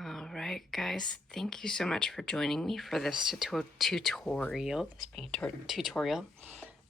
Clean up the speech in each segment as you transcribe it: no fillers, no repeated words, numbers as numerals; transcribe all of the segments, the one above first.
All right, guys, thank you so much for joining me for this tutorial,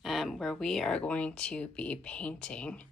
where we are going to be painting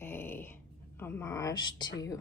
a homage to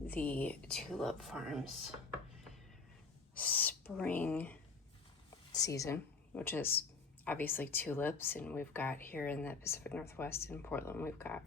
the Tulip Farms spring season, which is obviously tulips, and we've got here in the Pacific Northwest in Portland, we've got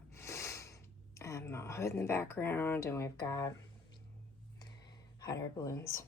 Mount Hood in the background, and we've got hot air balloons.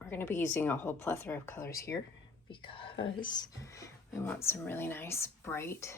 We're going to be using a whole plethora of colors here because we want some really nice, bright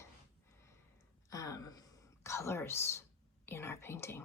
colors in our painting.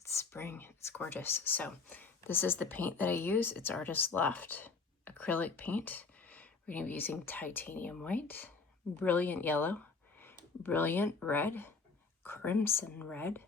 It's spring, it's gorgeous. So this is the paint that I use. It's Artist Loft acrylic paint. We're going to be using titanium white, brilliant yellow, brilliant red, crimson red,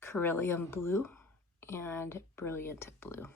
beryllium blue, and brilliant blue.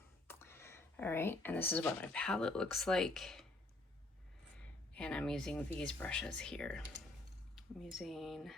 All right, and this is what my palette looks like. And I'm using these brushes here. I'm using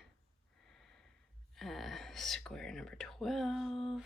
square number 12.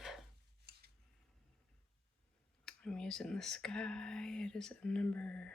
I'm using the sky. It is a number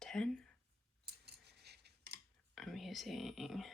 10. I'm using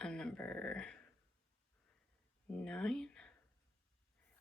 a number 9.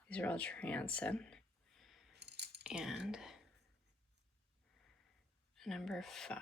These are all transcend. And a number 5.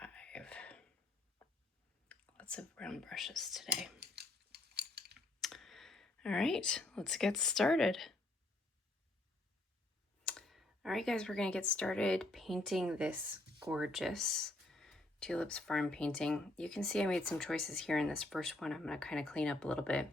Lots of brown brushes today. All right, let's get started. All right, guys, we're gonna get started painting this gorgeous Tulips Farm painting. You can see I made some choices here in this first one. I'm gonna kind of clean up a little bit.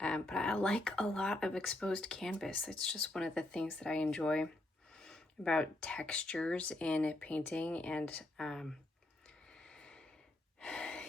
But I like a lot of exposed canvas. It's just one of the things that I enjoy about textures in a painting. And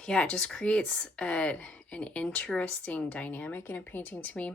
yeah, it just creates an interesting dynamic in a painting to me.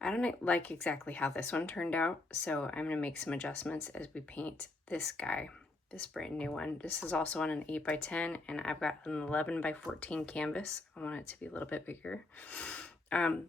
I don't like exactly how this one turned out, so I'm gonna make some adjustments as we paint this guy, this brand new one. This is also on an 8x10, and I've got an 11x14 canvas. I want it to be a little bit bigger.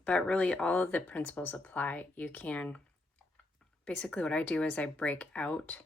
But really all of the principles apply. You can, basically what I do is I break out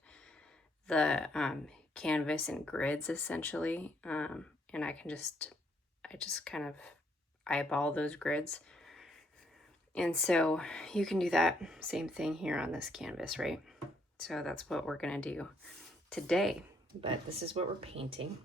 the canvas in grids essentially, and I just kind of eyeball those grids. And so you can do that same thing here on this canvas, right? So that's what we're gonna do today, but this is what we're painting.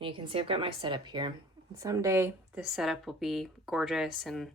And you can see I've got my setup here. And someday this setup will be gorgeous and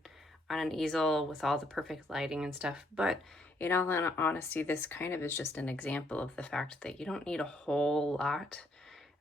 on an easel with all the perfect lighting and stuff. But in all honesty, this kind of is just an example of the fact that you don't need a whole lot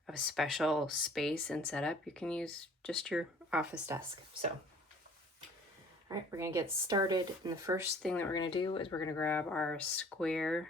of special space and setup. You can use just your office desk. So, all right, we're gonna get started. And the first thing that we're gonna do is we're gonna grab our square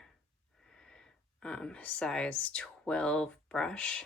size 12 brush.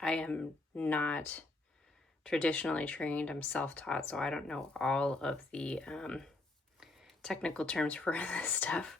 I am not traditionally trained. I'm self-taught, so I don't know all of the technical terms for this stuff.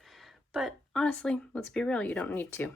But honestly, let's be real, you don't need to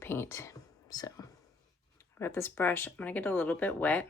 paint. So I've got this brush. I'm gonna get a little bit wet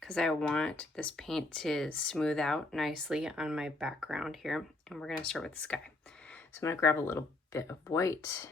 because I want this paint to smooth out nicely on my background here. And we're gonna start with the sky. So I'm gonna grab a little bit of white.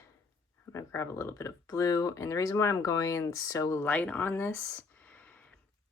I'm gonna grab a little bit of blue. And the reason why I'm going so light on this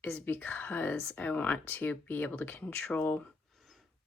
is because I want to be able to control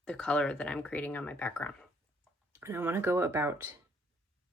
the color that I'm creating on my background. And I want to go about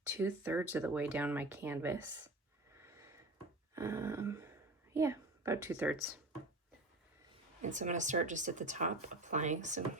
2/3 of the way down my canvas. Yeah, about 2/3. And so I'm going to start just at the top, applying some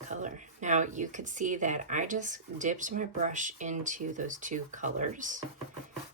color. Now you could see that I just dipped my brush into those two colors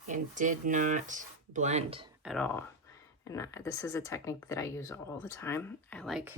and did not blend at all. And this is a technique that I use all the time. I like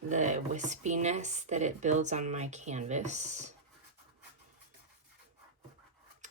the wispiness that it builds on my canvas.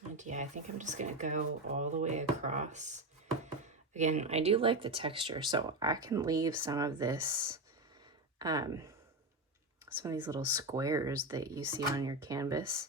And yeah, I think I'm just gonna go all the way across. Again, I do like the texture, so I can leave some of this, some of these little squares that you see on your canvas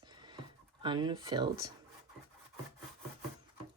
unfilled.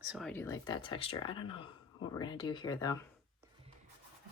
So I do like that texture. I don't know what we're gonna do here though.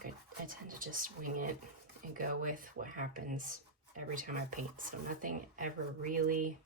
Like I tend to just wing it and go with what happens. every time I paint, so nothing ever really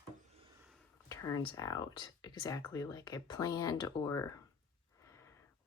turns out exactly like I planned or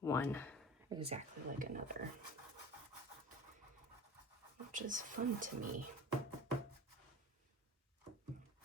one exactly like another, which is fun to me.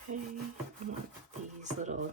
Okay, I want these little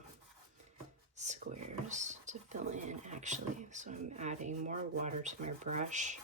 squares to fill in actually, so I'm adding more water to my brush.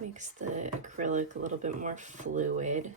Makes the acrylic a little bit more fluid,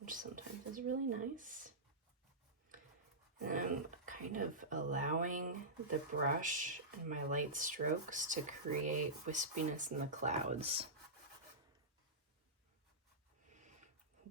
which sometimes is really nice. And I'm kind of allowing the brush and my light strokes to create wispiness in the clouds.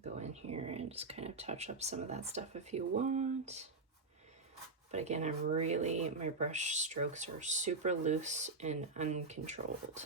Go in here and just kind of touch up some of that stuff if you want. But again, my brush strokes are super loose and uncontrolled.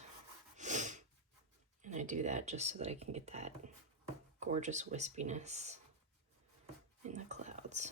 And I do that just so that I can get that gorgeous wispiness in the clouds.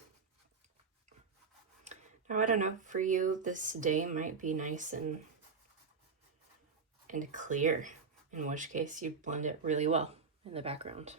Now, I don't know, for you, this day might be nice and clear, in which case you blend it really well in the background.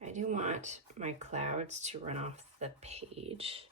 I do want my clouds to run off the page.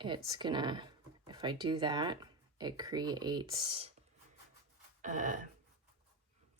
It's gonna, if I do that, it creates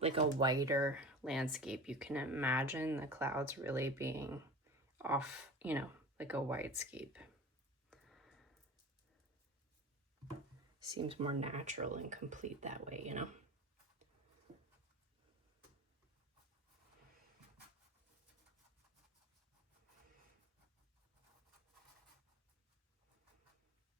like a wider landscape. You can imagine the clouds really being off, you know, like a widescape. Seems more natural and complete that way, you know?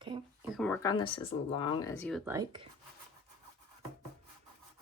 Okay, you can work on this as long as you would like,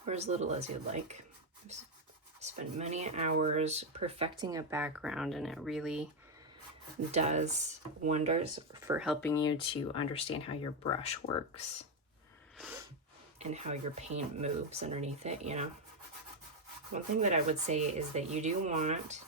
or as little as you'd like. I've spent many hours perfecting a background, and it really does wonders for helping you to understand how your brush works and how your paint moves underneath it, you know. One thing that I would say is that you do want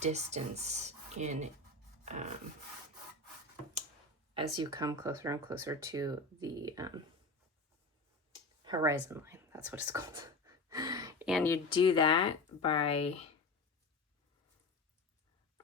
distance in as you come closer and closer to the horizon line. That's what it's called. And you do that by,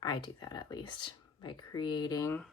I do that at least, by creating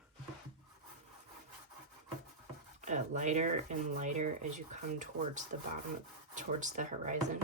a lighter and lighter as you come towards the bottom, towards the horizon.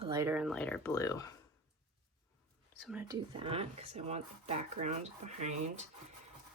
A lighter and lighter blue. So I'm gonna do that because I want the background behind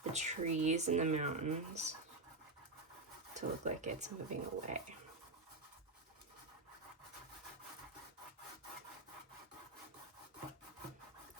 the trees and the mountains to look like it's moving away.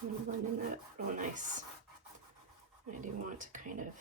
I'm blending that real nice. I do want to kind of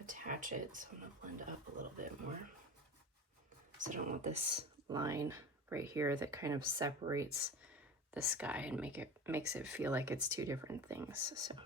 attach it, so I'm gonna blend it up a little bit more. So I don't want this line right here that kind of separates the sky and makes it feel like it's two different things. So,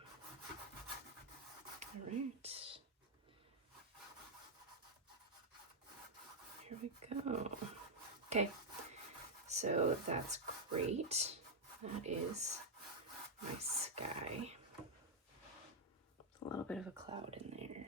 all right, here we go. Okay, so that's great. That is my sky. A little bit of a cloud in there.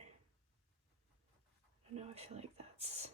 I don't know, I feel like that's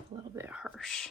a little bit harsh.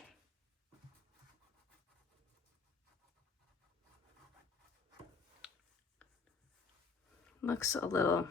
Looks a little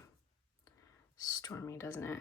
stormy, doesn't it?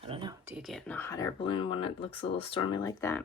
I don't know, do you get in a hot air balloon when it looks a little stormy like that?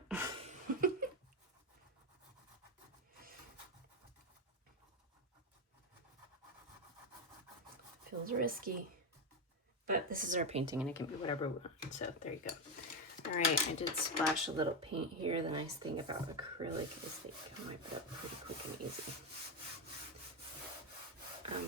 Feels risky. But this is our painting and it can be whatever we want, so there you go. All right, I did splash a little paint here. The nice thing about acrylic is they can wipe it up pretty quick and easy.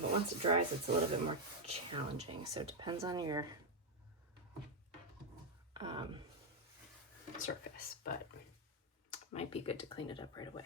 But once it dries, it's a little bit more challenging, so it depends on your surface, but might be good to clean it up right away.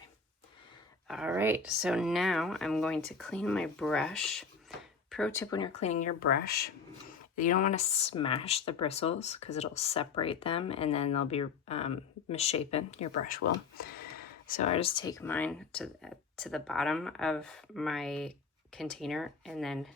All right, so now I'm going to clean my brush. Pro tip when you're cleaning your brush, You don't want to smash the bristles because it'll separate them and then they'll be misshapen, your brush will. So I just take mine to the bottom of my container and then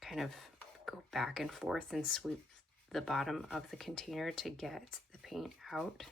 kind of go back and forth and sweep the bottom of the container to get the paint out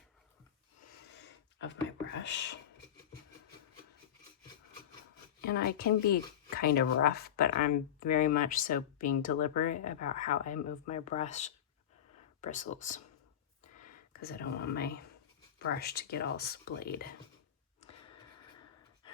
of my brush. And I can be kind of rough, but I'm very much so being deliberate about how I move my brush bristles because I don't want my brush to get all splayed.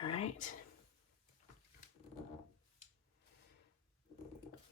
All right.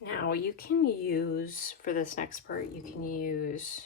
Now you can use, for this next part, you can use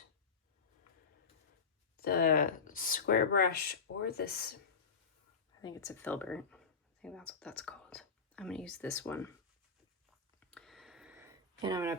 the square brush or this, I think it's a filbert. I think that's what that's called. I'm gonna use this one. And I'm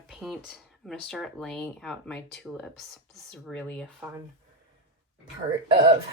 gonna start laying out my tulips. This is really a fun part of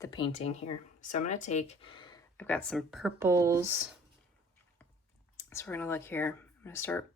the painting here. So I'm I've got some purples. So we're gonna look here. I'm gonna start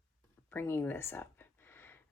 bringing this up.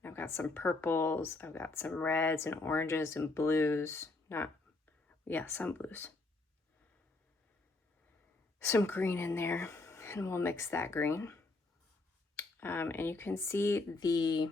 I've got some purples, I've got some reds and oranges and blues. Some blues. Some green in there, and we'll mix that green. And you can see the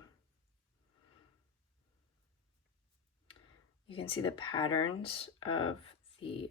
patterns of the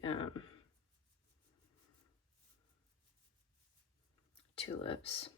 tulips.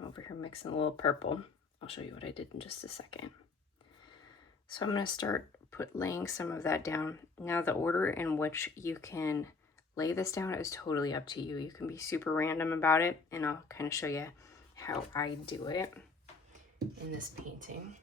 I'm over here mixing a little purple. I'll show you what I did in just a second. So I'm going to start laying some of that down. Now the order in which you can lay this down is totally up to you. You can be super random about it, and I'll kind of show you how I do it in this painting.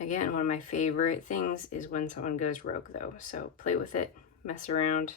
Again, one of my favorite things is when someone goes rogue though. So play with it, mess around,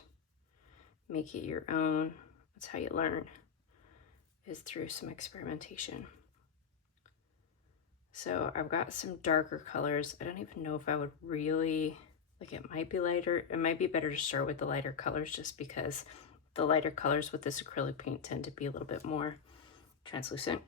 make it your own. That's how you learn, is through some experimentation. So I've got some darker colors. I don't even know if I would really, like, it might be lighter. It might be better to start with the lighter colors just because the lighter colors with this acrylic paint tend to be a little bit more translucent.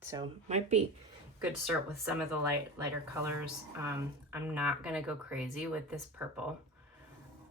So might be good to start with some of the lighter colors. I'm not gonna go crazy with this purple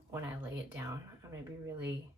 when I lay it down. I'm gonna be really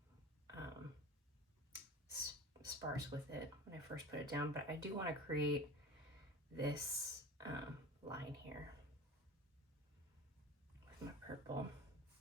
sparse with it when I first put it down, but I do want to create this line here with my purple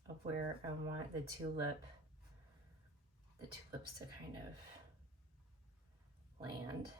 of where I want the tulips to kind of land.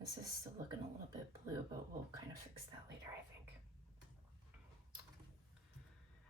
This is still looking a little bit blue, but we'll kind of fix that later, I think.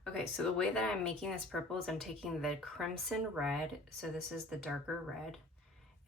Okay, so the way that I'm making this purple is I'm taking the crimson red, so this is the darker red,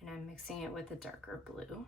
and I'm mixing it with the darker blue.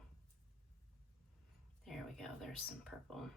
There we go, there's some purple.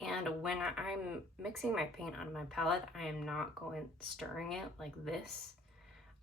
And when I'm mixing my paint on my palette, I am not stirring it like this.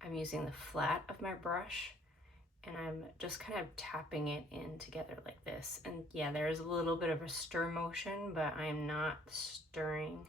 I'm using the flat of my brush, and I'm just kind of tapping it in together like this. And yeah, there's a little bit of a stir motion, but I am not stirring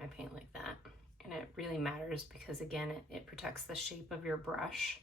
my paint like that. And it really matters because, again, it protects the shape of your brush.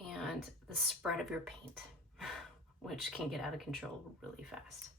And the spread of your paint, which can get out of control really fast.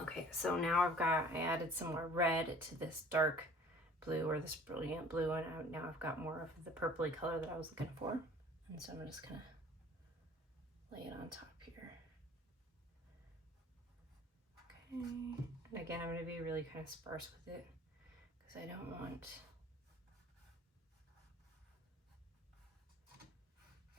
Okay, so now I added some more red to this dark blue, or this brilliant blue, and now I've got more of the purpley color that I was looking for. And so I'm just gonna lay it on top here. Okay, and again, I'm gonna be really kind of sparse with it because I don't want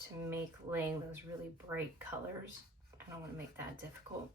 to make laying those really bright colors. I don't want to make that difficult.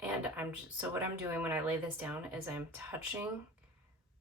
And so what I'm doing when I lay this down is I'm touching,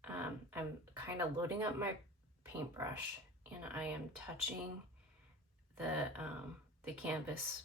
I'm kind of loading up my paintbrush, and I am touching the canvas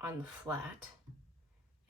on the flat,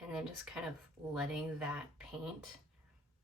and then just kind of letting that paint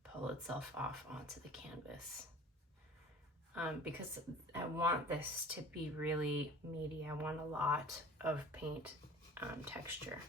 pull itself off onto the canvas. Because I want this to be really meaty. I want a lot of paint texture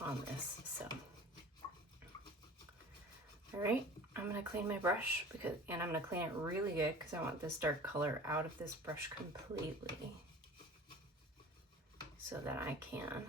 on this. So, all right, I'm gonna clean my brush and I'm gonna clean it really good because I want this dark color out of this brush completely so that I can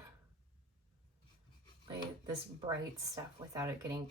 lay this bright stuff without it getting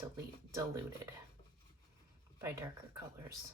diluted by darker colors.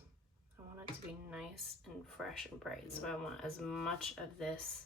I want it to be nice and fresh and bright. So I want as much of this.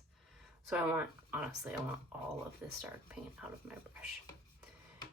So honestly, I want all of this dark paint out of my brush.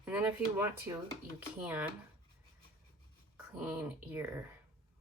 And then if you want to, you can clean your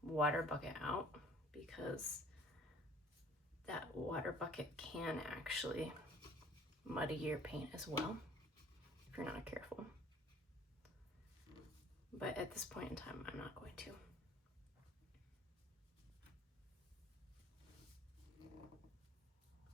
water bucket out because that water bucket can actually muddy your paint as well if you're not careful. But at this point in time, I'm not going to.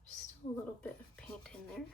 Still a little bit of paint in there.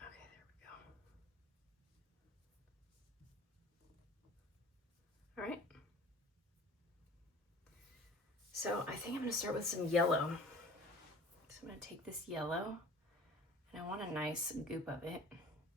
Okay, there we go. All right. So I think I'm gonna start with some yellow. So I'm gonna take this yellow and I want a nice goop of it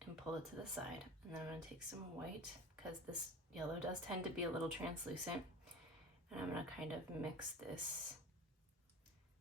and pull it to the side. And then I'm gonna take some white because this yellow does tend to be a little translucent. And I'm gonna kind of mix this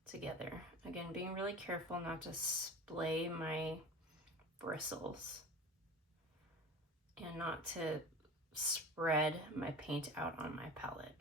together. Again, being really careful not to splay my bristles and not to spread my paint out on my palette.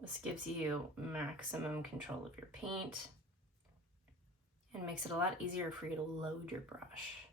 This gives you maximum control of your paint and makes it a lot easier for you to load your brush.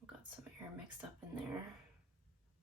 I've got some air mixed up in there,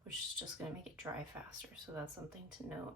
which is just gonna make it dry faster, so that's something to note.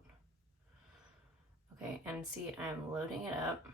Okay, and see, I'm loading it up.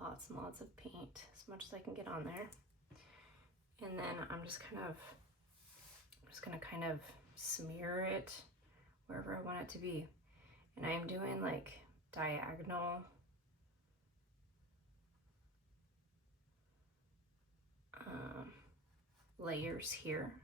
Lots and lots of paint, as much as I can get on there. And then I'm just gonna kind of smear it wherever I want it to be. And I am doing like diagonal layers here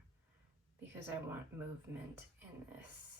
because I want movement in this.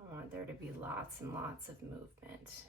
I want there to be lots and lots of movement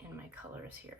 in my colors here.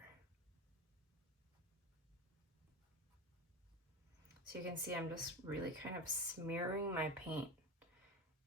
So you can see I'm just really kind of smearing my paint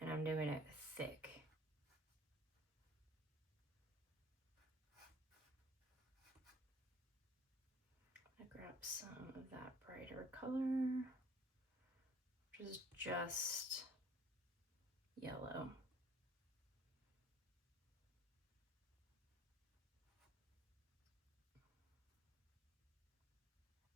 and I'm doing it thick. I grab some of that brighter color, which is just yellow.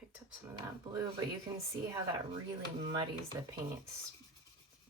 Picked up some of that blue, but you can see how that really muddies the paints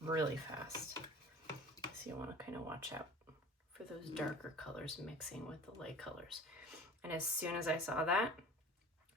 really fast. So you want to kind of watch out for those darker colors mixing with the light colors. And as soon as I saw that,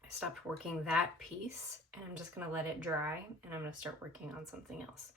I stopped working that piece and I'm just going to let it dry and I'm going to start working on something else.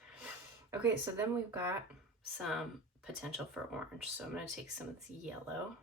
Okay, so then we've got some potential for orange. So I'm going to take some of this yellow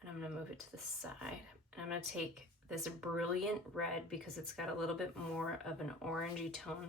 and I'm going to move it to the side. And I'm going to take this brilliant red because it's got a little bit more of an orangey tone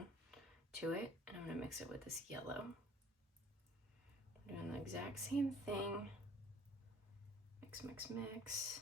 to it. And I'm going to mix it with this yellow. I'm doing the exact same thing. Mix, mix, mix.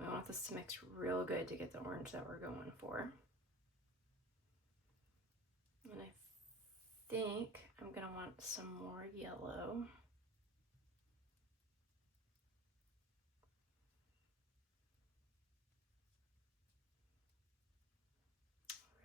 I want this to mix real good to get the orange that we're going for. And I think I'm going to want some more yellow.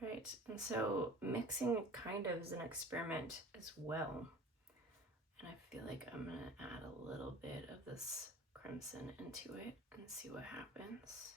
Right, and so mixing kind of is an experiment as well. And I feel like I'm gonna add a little bit of this crimson into it and see what happens.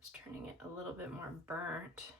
Just turning it a little bit more burnt.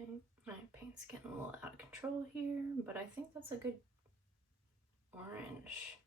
Okay, my paint's getting a little out of control here, but I think that's a good orange.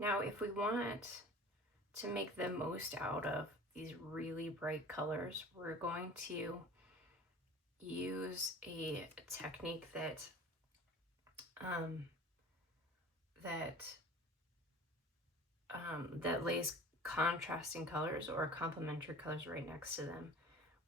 Now, if we want to make the most out of these really bright colors, we're going to use a technique that that that lays contrasting colors or complementary colors right next to them.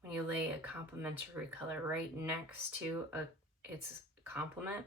When you lay a complementary color right next to its complement,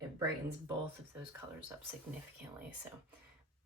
it brightens both of those colors up significantly. So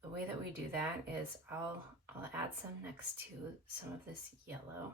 the way that we do that is I'll add some next to some of this yellow,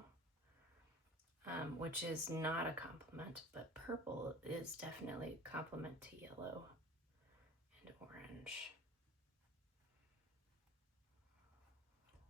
which is not a complement, but purple is definitely a complement to yellow and orange.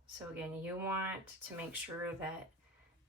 So again, you want to make sure that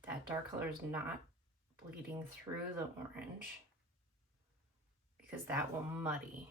that dark color is not bleeding through the orange, because that will muddy.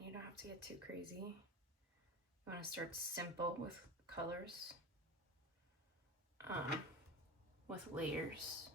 You don't have to get too crazy. You want to start simple with colors, with layers,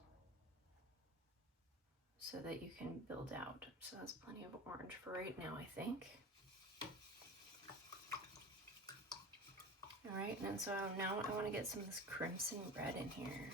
so that you can build out. So that's plenty of orange for right now, I think. All right, and so now I want to get some of this crimson red in here.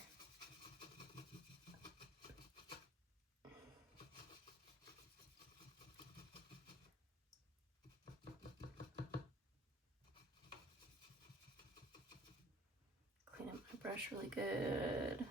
Clean up my brush really good.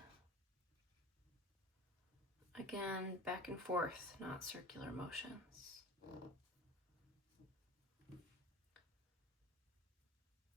Again, back and forth, not circular motions.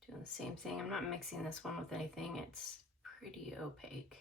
Doing the same thing. I'm not mixing this one with anything. It's pretty opaque.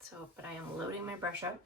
So, but I am loading my brush up.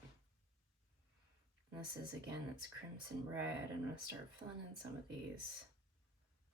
And this is, again, it's crimson red. I'm gonna start filling in some of these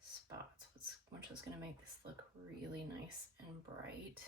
spots, which is gonna make this look really nice and bright.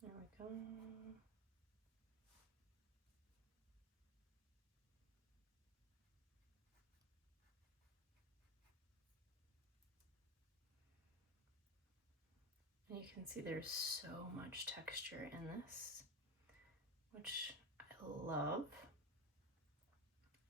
There we go. And you can see there's so much texture in this, which I love.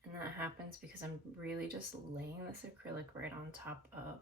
And that happens because I'm really just laying this acrylic right on top of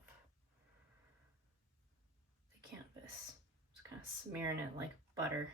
the canvas. Just kind of smearing it like butter.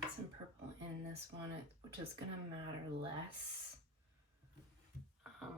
Got some purple in this one, which is gonna matter less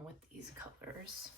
with these colors.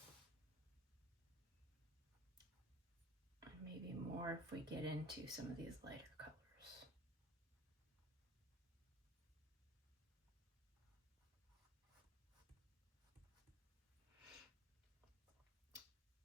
And maybe more if we get into some of these lighter colors.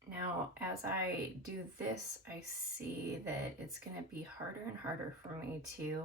Now, as I do this, I see that it's going to be harder and harder for me to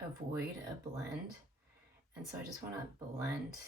avoid a blend. And so I just want to blend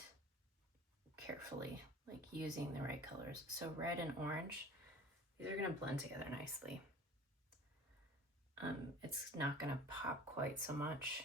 carefully, like using the right colors. So red and orange, these are going to blend together nicely. It's not going to pop quite so much.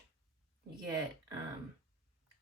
You get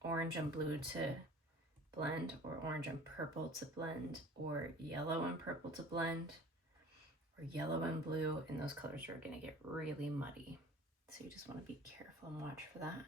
orange and blue to blend, or orange and purple to blend, or yellow and purple to blend, or yellow and blue, and those colors are going to get really muddy. So you just want to be careful and watch for that,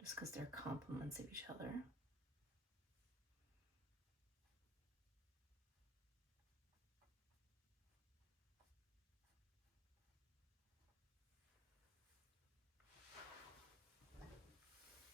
just because they're complements of each other.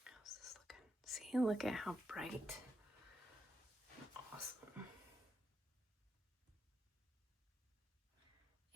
How's this looking? See, look at how bright. Awesome.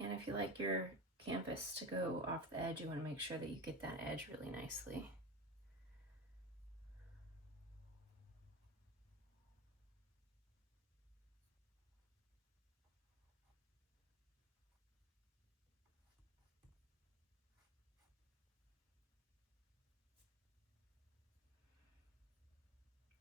And if you like your canvas to go off the edge, you want to make sure that you get that edge really nicely.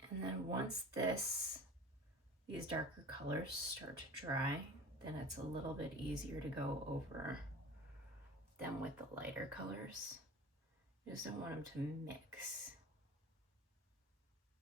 And then once these darker colors start to dry, then it's a little bit easier to go over them with the lighter colors. You just don't want them to mix.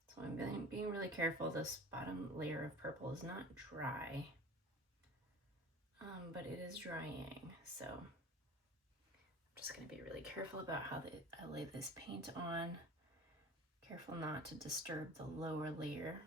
So I'm being really careful. This bottom layer of purple is not dry, but it is drying. So I'm just gonna be really careful about how I lay this paint on. Careful not to disturb the lower layer.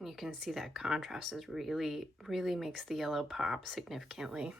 And you can see that contrast is really makes the yellow pop significantly.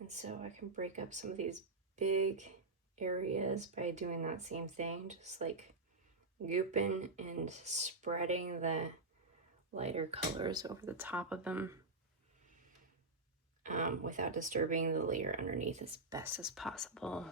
And so I can break up some of these big areas by doing that same thing, just like gooping and spreading the lighter colors over the top of them without disturbing the layer underneath as best as possible.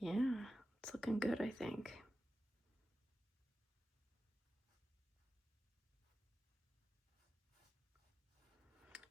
Yeah, it's looking good, I think.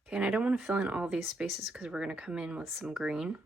Okay, and I don't want to fill in all these spaces because we're going to come in with some green.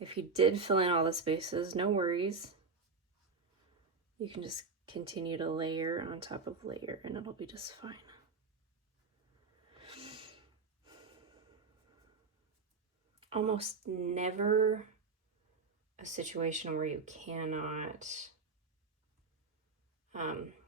If you did fill in all the spaces, no worries. You can just continue to layer on top of layer and it'll be just fine. Almost never a situation where you cannot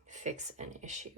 fix an issue.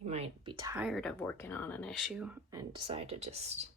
You might be tired of working on an issue and decide to just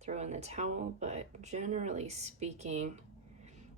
throw in the towel, but generally speaking,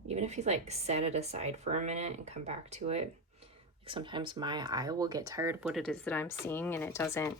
even if you like set it aside for a minute and come back to it, like sometimes my eye will get tired of what it is that I'm seeing and it doesn't,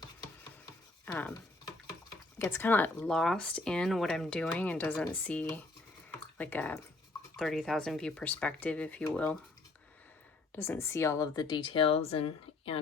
gets kind of lost in what I'm doing and doesn't see like a 30,000 view perspective, if you will. Doesn't see all of the details and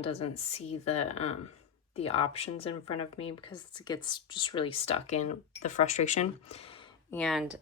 doesn't see the options in front of me because it gets just really stuck in the frustration. And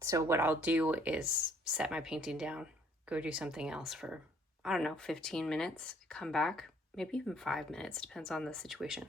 so what I'll do is set my painting down, go do something else for, I don't know, 15 minutes, come back, maybe even 5 minutes, depends on the situation.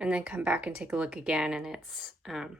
And then come back and take a look again, and it's and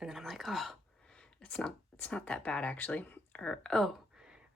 then I'm like, oh, it's not that bad actually. Or oh,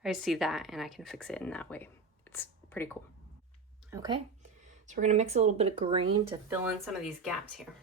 I see that and I can fix it in that way. It's pretty cool. Okay, so we're gonna mix a little bit of green to fill in some of these gaps here.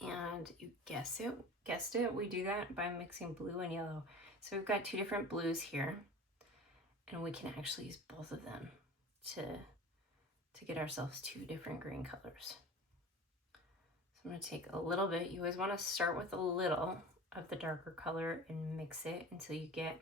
And you guessed it, we do that by mixing blue and yellow. So we've got two different blues here, and we can actually use both of them to get ourselves two different green colors. So I'm gonna take a little bit. You always wanna start with a little of the darker color and mix it until you get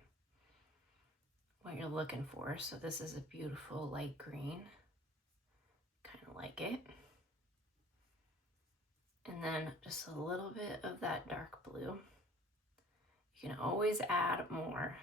what you're looking for. So this is a beautiful light green, kind of like it. And then just a little bit of that dark blue. You can always add more.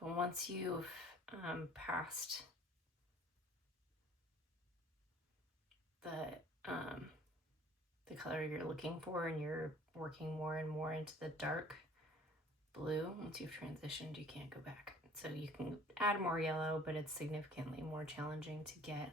But once you've passed the color you're looking for and you're working more and more into the dark blue, once you've transitioned, you can't go back. So you can add more yellow, but it's significantly more challenging to get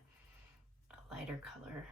a lighter color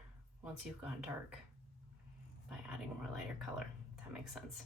once you've gone dark by adding more lighter color. If that makes sense.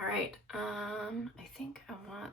All right, I think I want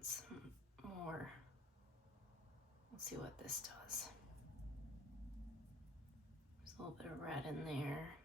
some more. We'll see what this does. There's a little bit of red in there.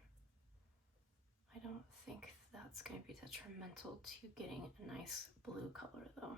I don't think that's going to be detrimental to getting a nice blue color though.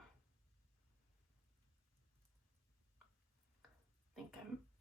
I think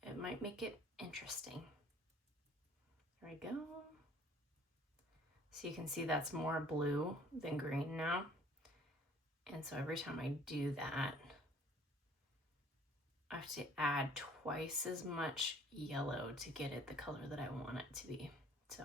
it might make it interesting. There we go. So you can see that's more blue than green now. And so every time I do that, I have to add twice as much yellow to get it the color that I want it to be. So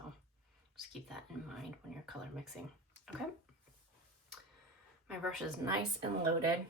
just keep that in mind when you're color mixing. Okay. My brush is nice and loaded.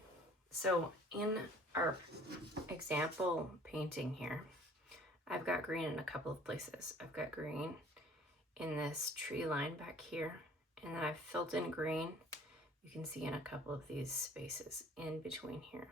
So in our example painting here, I've got green in a couple of places. I've got green in this tree line back here, and then I've filled in green you can see in a couple of these spaces in between here,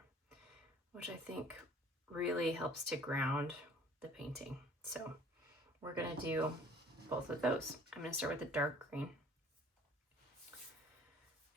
which I think really helps to ground the painting. So we're gonna do both of those. I'm gonna start with the dark green.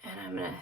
And I'm gonna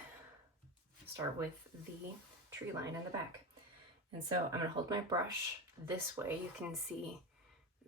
start with the tree line in the back. And so I'm gonna hold my brush this way. You can see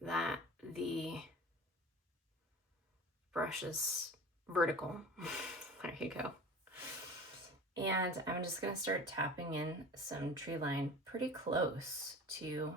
that the brush is vertical. There you go. And I'm just gonna start tapping in some tree line pretty close to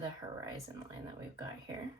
the horizon line that we've got here.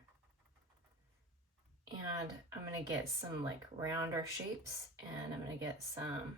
And I'm gonna get some like rounder shapes, and I'm gonna get some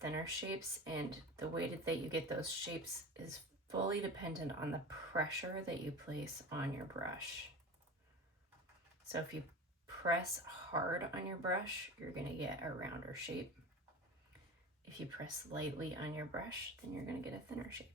thinner shapes. And the way that you get those shapes is fully dependent on the pressure that you place on your brush. So if you press hard on your brush, you're gonna get a rounder shape. If you press lightly on your brush, then you're gonna get a thinner shape.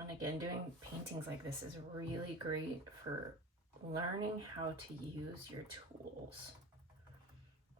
And again, doing paintings like this is really great for learning how to use your tools,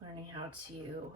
learning how to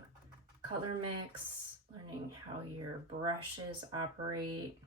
color mix, learning how your brushes operate.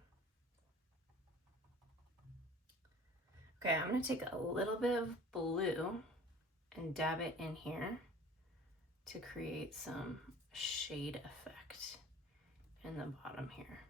Okay, I'm gonna take a little bit of blue and dab it in here to create some shade effect in the bottom here.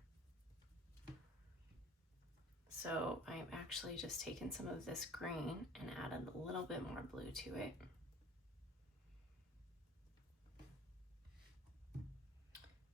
So I'm actually just taking some of this green and added a little bit more blue to it.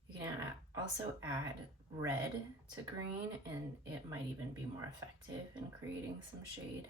You can also add red to green, and it might even be more effective in creating some shade.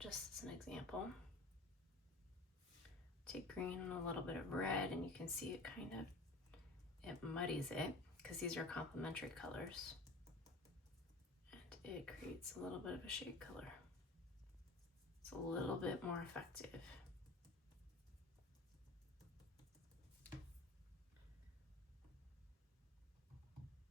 Just as an example, take green and a little bit of red, and you can see it it muddies it because these are complementary colors, and it creates a little bit of a shade color. It's a little bit more effective. I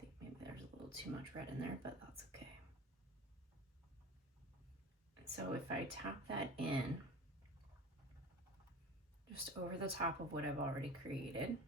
think maybe there's a little too much red in there, but that's okay. And so if I tap that in just over the top of what I've already created,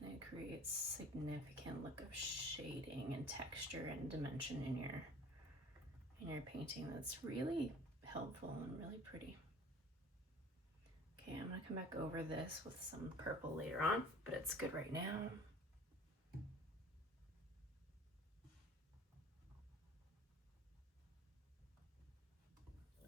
then it creates significant look of shading and texture and dimension in your painting that's really helpful and really pretty. Okay, I'm gonna come back over this with some purple later on, but it's good right now.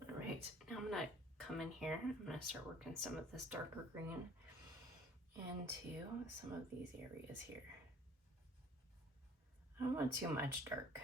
All right, now I'm gonna come in here. I'm gonna start working some of this darker green into some of these areas here. I don't want too much dark.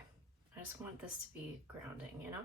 I just want this to be grounding, you know?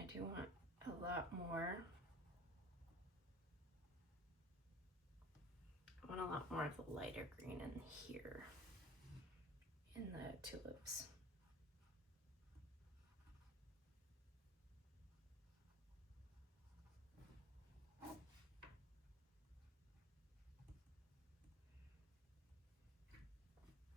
I do want a lot more. I want a lot more of the lighter green in here, in the tulips.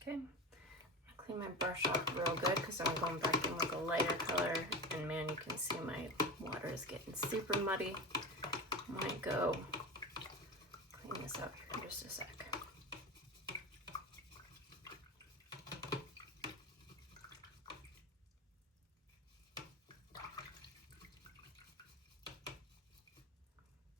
Okay, I'm gonna clean my brush off real good because I'm going back in with a lighter color, and man, you can see my water is getting super muddy. I might go clean this up here in just a sec.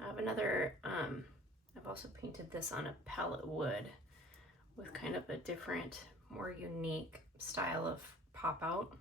I have another, I've also painted this on a palette wood with kind of a different, more unique style of pop out,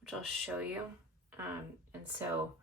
which I'll show you. And so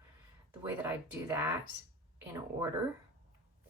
the way that I do that in order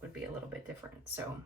would be a little bit different. So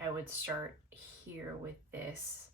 I would start here with this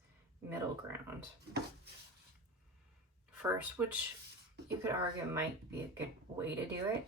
middle ground first, which you could argue might be a good way to do it.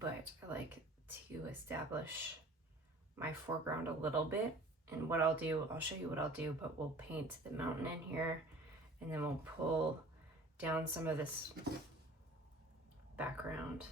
But I like to establish my foreground a little bit And what I'll do, I'll show you what I'll do, but we'll paint the mountain in here, and then we'll pull down some of this background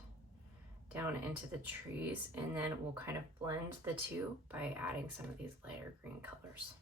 down into the trees, and then we'll kind of blend the two by adding some of these lighter green colors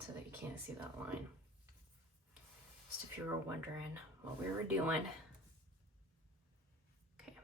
so that you can't see that line. Just if you were wondering what we were doing. Okay.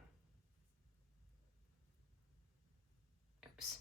Oops,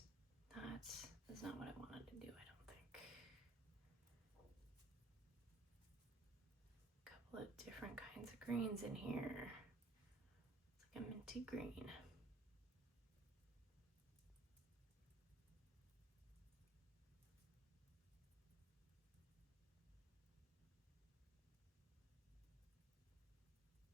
that's not what I wanted to do, I don't think. A couple of different kinds of greens in here. It's like a minty green.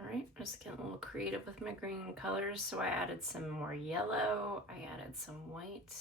All right, I'm just getting a little creative with my green colors. So I added some more yellow, I added some white.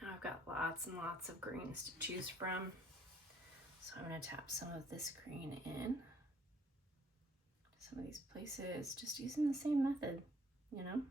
Now I've got lots and lots of greens to choose from. So I'm gonna tap some of this green in some of these places, just using the same method, you know?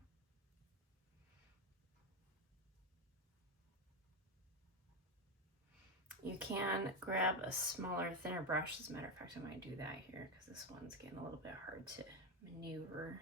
You can grab a smaller, thinner brush. As a matter of fact, I might do that here because this one's getting a little bit hard to maneuver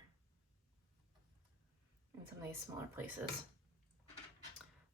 in some of these smaller places.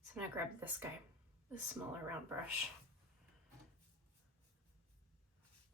So I'm gonna grab this guy, this smaller round brush.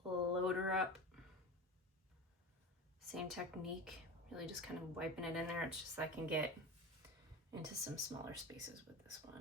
Load her up. Same technique, really just kind of wiping it in there. It's just I can get into some smaller spaces with this one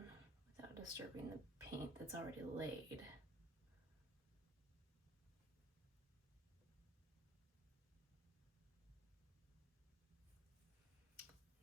without disturbing the paint that's already laid.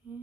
Yeah.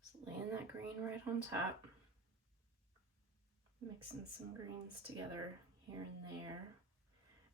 Just laying that green right on top. Mixing some greens together here and there.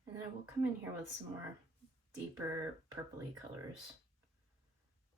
And then I will come in here with some more deeper purpley colors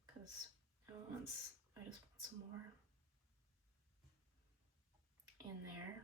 because I just want some more in there.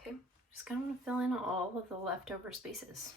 Okay, just kind of want to fill in all of the leftover spaces.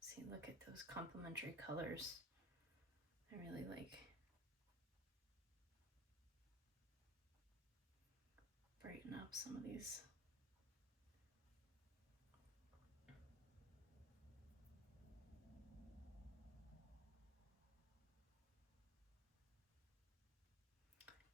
See, look at those complementary colors. I really like. Brighten up some of these.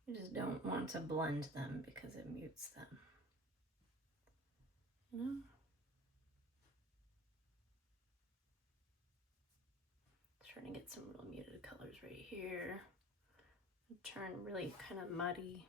You just don't want to blend them because it mutes them. You know? Trying to get some real muted colors right here. Turn really kind of muddy.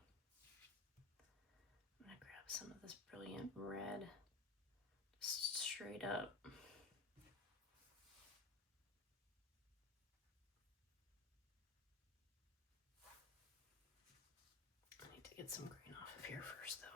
I'm gonna grab some of this brilliant red, just straight up. I need to get some green off of here first though.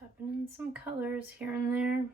Tapping in some colors here and there.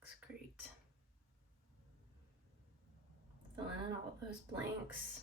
Looks great. Filling in all those blanks.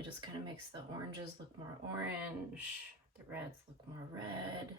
really just kind of makes the oranges look more orange, the reds look more red.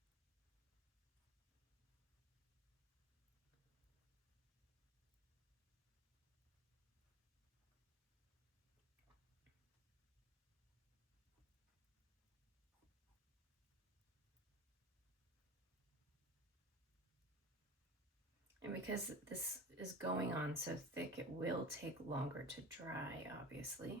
And because this is going on so thick, it will take longer to dry, obviously.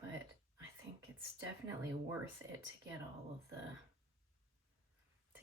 But I think it's definitely worth it to get to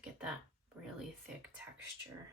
get that really thick texture.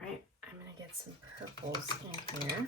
All right, I'm gonna get some purples in here.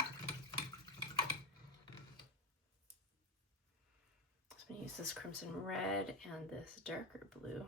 I'm gonna use this crimson red and this darker blue.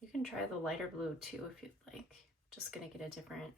You can try the lighter blue too if you'd like. Just gonna get a different,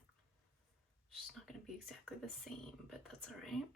it's not gonna be exactly the same, but that's all right.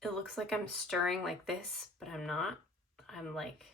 It looks like I'm stirring like this, but I'm not. I'm like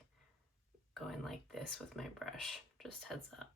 going like this with my brush, just heads up.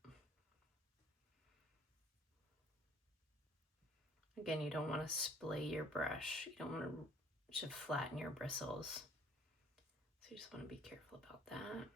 Again, you don't want to splay your brush. You don't want to flatten your bristles. So you just want to be careful about that.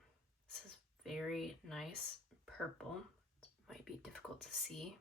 This is very nice purple. It might be difficult to see,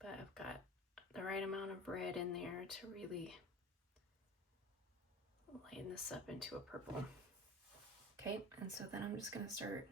but I've got the right amount of red in there to really lighten this up into a purple. Okay, and so then I'm just gonna start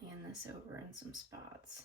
laying this over in some spots.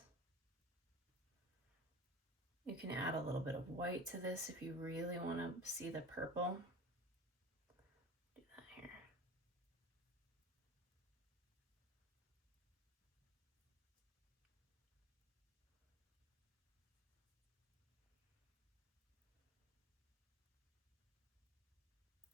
You can add a little bit of white to this if you really want to see the purple. Do that here.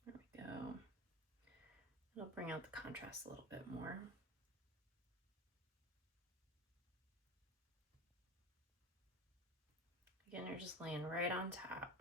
There we go. It'll bring out the contrast a little bit more. Again, you're just laying right on top.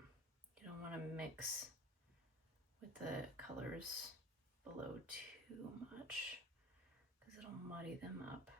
You don't want to mix with the colors below too much because it'll muddy them up.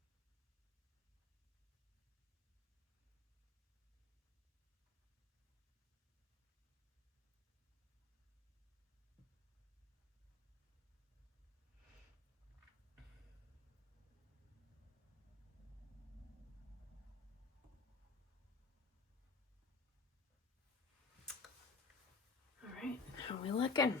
All right, how are we looking?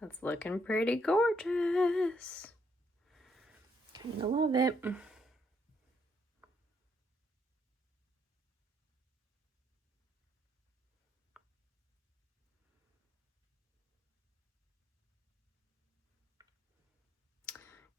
That's looking pretty gorgeous. Kinda love it.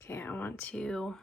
Okay, I want to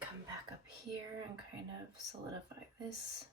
come back up here and kind of solidify this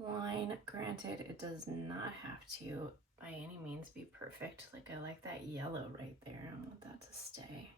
line. Granted, it does not have to by any means be perfect. Like, I like that yellow right there. I want that to stay.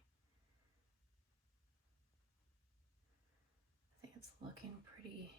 I think it's looking pretty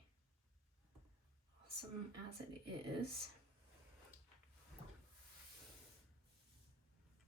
awesome as it is.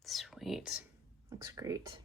Sweet, looks great.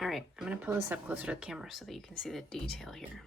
All right, I'm gonna pull this up closer to the camera so that you can see the detail here.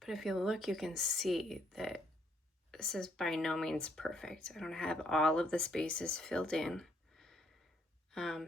But if you look, you can see that this is by no means perfect. I don't have all of the spaces filled in.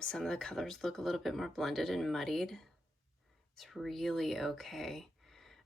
Some of the colors look a little bit more blended and muddied. It's really okay.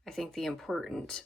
I think the important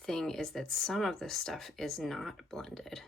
thing is that some of this stuff is not blended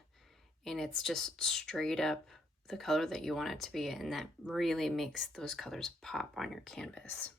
and it's just straight up the color that you want it to be, and that really makes those colors pop on your canvas.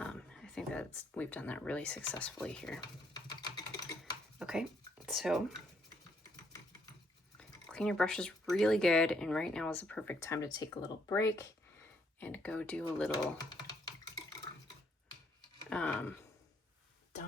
I think we've done that really successfully here. Okay, so clean your brushes really good, and right now is the perfect time to take a little break and go do a little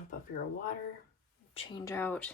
dump of your water, change out.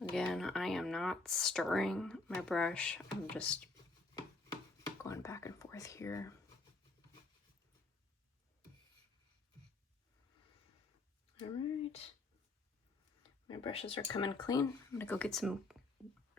Again, I am not stirring my brush. I'm just going back and forth here. All right. My brushes are coming clean. I'm gonna go get some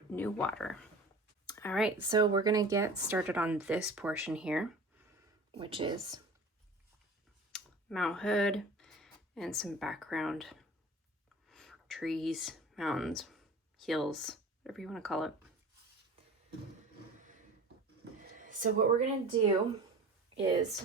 new water. All right, so we're gonna get started on this portion here, which is Mount Hood and some background trees, mountains, hills, whatever you want to call it. So what we're gonna do is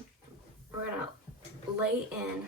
we're gonna lay in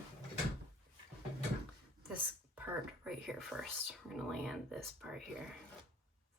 this part right here first. We're gonna lay in this part here,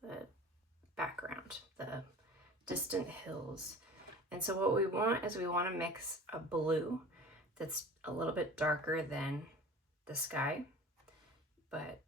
the background, the distant hills. And so what we want is we want to mix a blue that's a little bit darker than the sky, but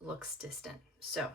looks distant. So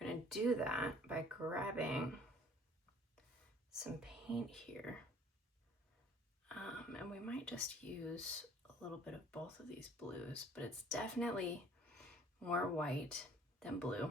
we're going to do that by grabbing some paint here. And we might just use a little bit of both of these blues, but it's definitely more white than blue.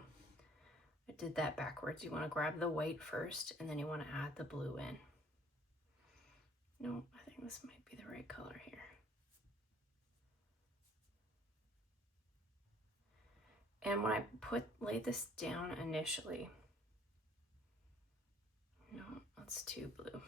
I did that backwards. You want to grab the white first, and then you want to add the blue in. No, I think this might be the right color here. And when I laid this down initially, no, that's too blue.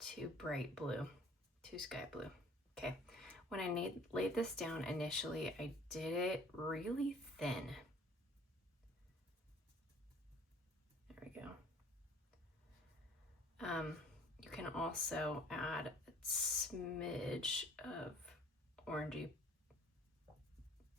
Too bright blue, too sky blue. Okay, when I laid this down initially, I did it really thin. There we go. You can also add a smidge of orangey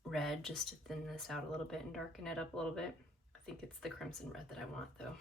red just to thin this out a little bit and darken it up a little bit. I think it's the crimson red that I want though.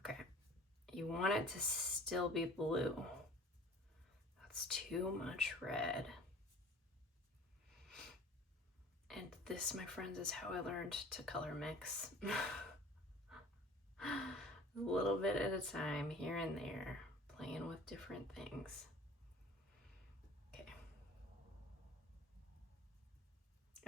Okay, you want it to still be blue. That's too much red. And this, my friends, is how I learned to color mix. A little bit at a time, here and there, playing with different things. Okay.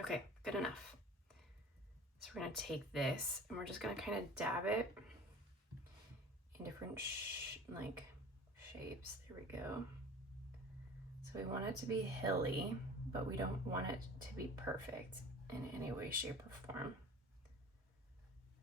Okay, good enough. So we're gonna take this and we're just gonna kind of dab it in different shapes. There we go. So we want it to be hilly, but we don't want it to be perfect in any way, shape, or form.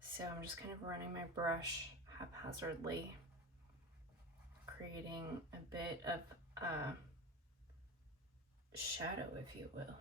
So I'm just kind of running my brush haphazardly, creating a bit of shadow, if you will.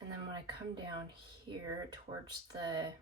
And then when I come down here towards the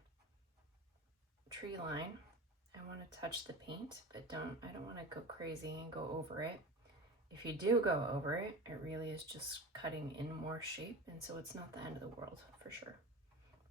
tree line, I want to touch the paint, but I don't want to go crazy and go over it. If you do go over it, it really is just cutting in more shape, and so it's not the end of the world for sure.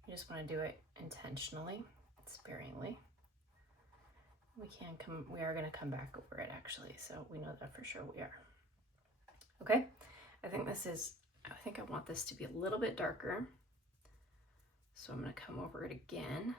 You just want to do it intentionally, sparingly. We are going to come back over it actually, so we know that for sure we are. Okay, I think I want this to be a little bit darker. So I'm going to come over it again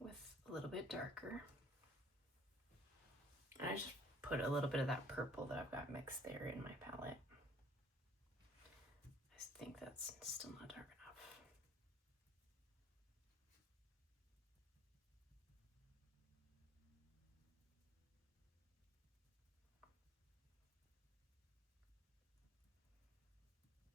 with a little bit darker. And I just put a little bit of that purple that I've got mixed there in my palette. I just think that's still not dark enough.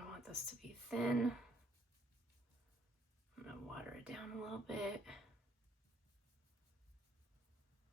I want this to be thin. I'm gonna water it down a little bit.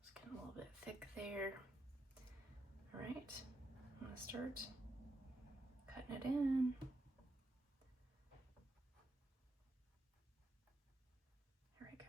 It's getting a little bit thick there. All right, I'm gonna start cutting it in. There we go.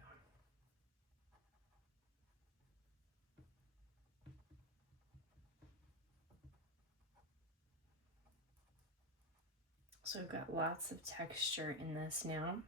So I've got lots of texture in this now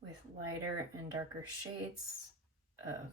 with lighter and darker shades of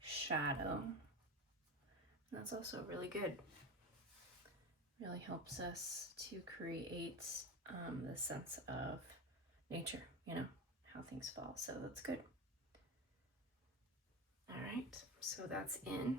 shadow. And that's also really good. Really helps us to create the sense of nature, you know, how things fall. So that's good. All right, so that's in.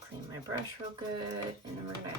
Clean my brush real good, and then we're gonna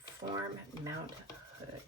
form Mount Hood.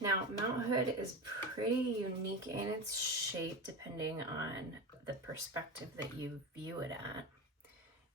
Now, Mount Hood is pretty unique in its shape depending on the perspective that you view it at.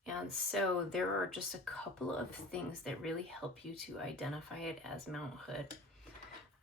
And so there are just a couple of things that really help you to identify it as Mount Hood.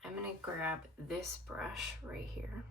I'm gonna grab this brush right here.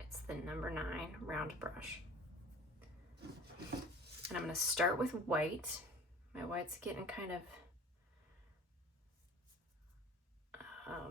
It's the number 9 round brush. And I'm gonna start with white. My white's getting kind of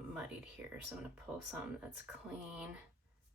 muddied here, so I'm gonna pull some that's clean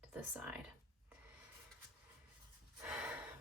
to the side.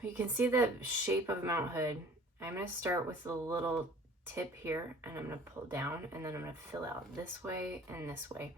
You can see the shape of Mount Hood. I'm gonna start with the little tip here, and I'm gonna pull down, and then I'm gonna fill out this way and this way.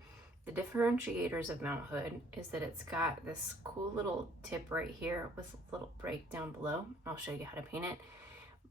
The differentiators of Mount Hood is that it's got this cool little tip right here with a little break down below. I'll show you how to paint it.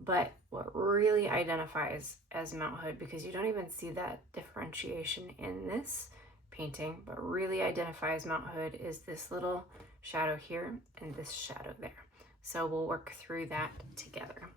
But what really identifies as Mount Hood, because you don't even see that differentiation in this painting, but really identifies Mount Hood is this little shadow here and this shadow there. So we'll work through that together.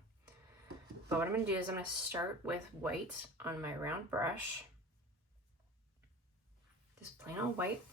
But what I'm gonna do is I'm gonna start with white on my round brush. Just plain old white.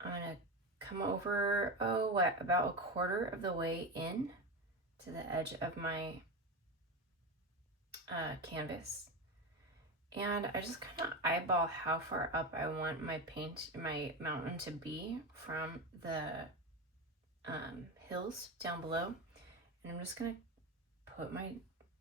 I'm gonna come over, about a quarter of the way in to the edge of my canvas. And I just kind of eyeball how far up I want my mountain to be from the hills down below. And I'm just gonna put my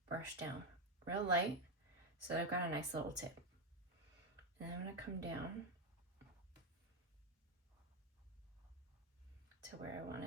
brush down real light so that I've got a nice little tip. And I'm gonna come down to where I want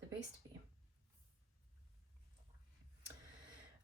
the base to be.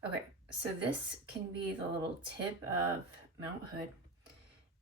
Okay, so this can be the little tip of Mount Hood,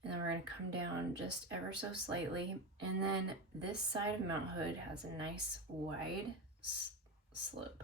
and then we're gonna come down just ever so slightly, and then this side of Mount Hood has a nice wide slope.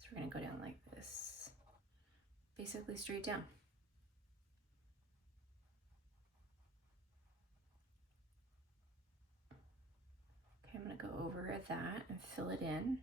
So we're gonna go down like this, basically straight down. Okay, I'm gonna go over that and fill it in.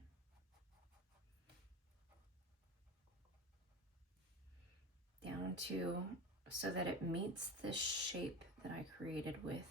Down to, so that it meets the shape that I created with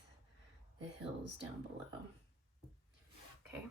the hills down below. Okay.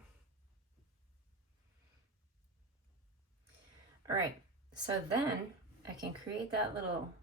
All right, so then I can create that little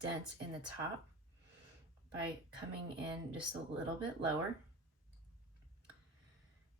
dent in the top by coming in just a little bit lower.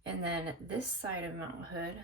And then this side of Mount Hood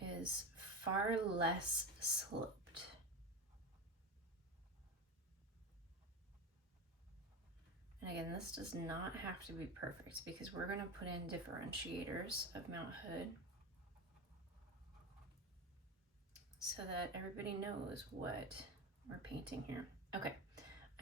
is far less sloped. And again, this does not have to be perfect because we're going to put in differentiators of Mount Hood so that everybody knows what we're painting here. Okay,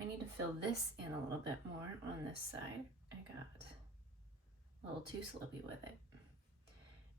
I need to fill this in a little bit more on this side. I got a little too slopey with it.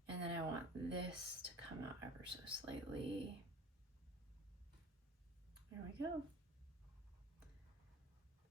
And then I want this to come out ever so slightly. There we go.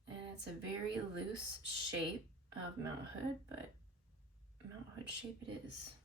And it's a very loose shape of Mount Hood, but Mount Hood shape it is.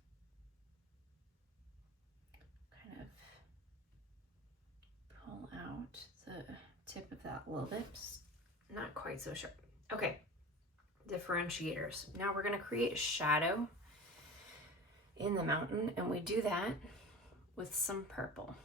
Kind of pull out the tip of that a little bit. Not quite so sharp. Okay, differentiators. Now we're gonna create shadow in the mountain, and we do that with some purple.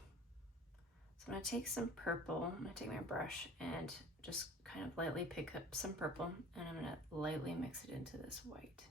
So I'm gonna take some purple, I'm gonna take my brush and just kind of lightly pick up some purple, and I'm gonna lightly mix it into this white.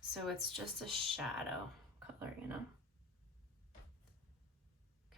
So it's just a shadow color, you know.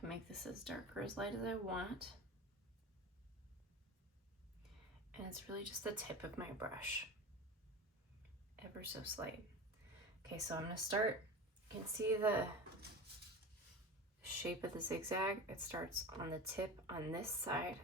Can make this as dark or as light as I want. And it's really just the tip of my brush, ever so slight. Okay, so I'm gonna start, you can see the shape of the zigzag. It starts on the tip on this side,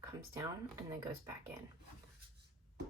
comes down, and then goes back in.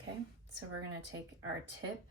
Okay, so we're gonna take our tip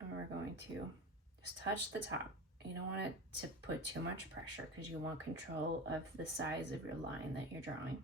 and we're going to just touch the top. You don't want it to put too much pressure because you want control of the size of your line that you're drawing.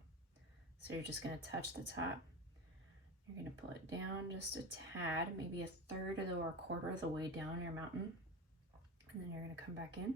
So you're just going to touch the top. You're going to pull it down just a tad, maybe a third or a quarter of the way down your mountain. And then you're going to come back in.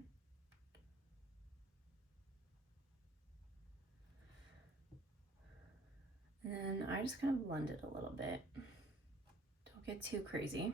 And then I just kind of blend it a little bit. Don't get too crazy.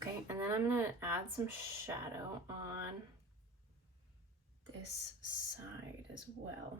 Okay, and then I'm going to add some shadow on this side as well.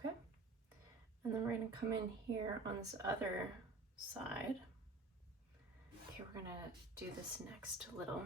Okay, and then we're going to come in here on this other side. Okay, we're going to do this next little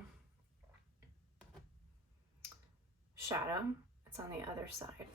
shadow. It's on the other side.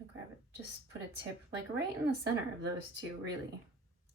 I'll grab it, just put a tip like right in the center of those two, really,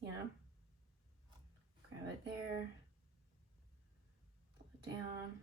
you know? Grab it there, pull it down,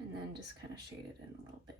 and then just kind of shade it in a little bit.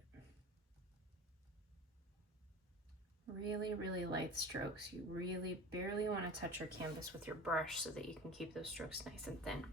Really, really light strokes. You really barely want to touch your canvas with your brush so that you can keep those strokes nice and thin.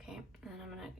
Okay, and then I'm going to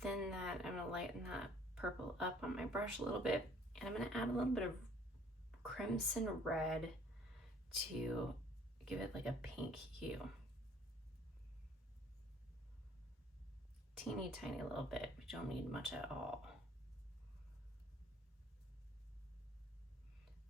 thin that. I'm going to lighten that purple up on my brush a little bit, and I'm going to add a little bit of crimson red to give it like a pink hue. Teeny tiny little bit. We don't need much at all.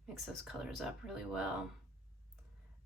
Mix those colors up really well.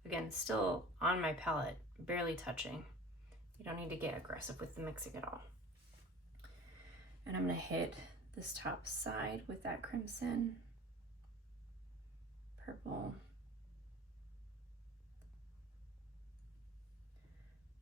Again, still on my palette, barely touching. You don't need to get aggressive with the mixing at all. And I'm going to hit this top side with that crimson, purple.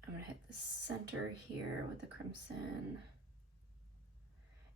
I'm going to hit the center here with the crimson.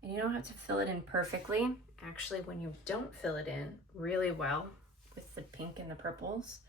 And you don't have to fill it in perfectly. Actually, when you don't fill it in really well with the pink and the purples,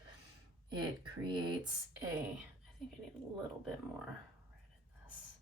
it creates I think I need a little bit more red in this.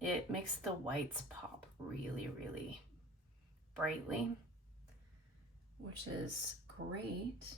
It makes the whites pop really, really brightly, which is great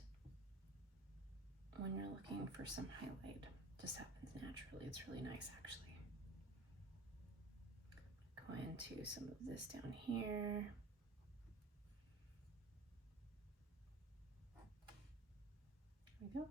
when you're looking for some highlight. It just happens naturally. It's really nice, actually. Go into some of this down here. There we go.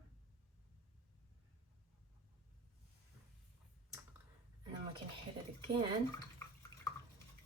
And then we can hit it again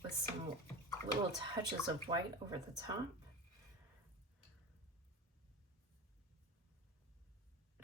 with some little touches of white over the top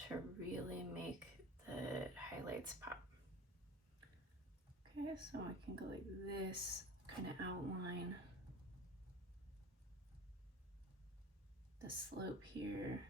to really make the highlights pop. Okay, so I can go like this, kind of outline the slope here.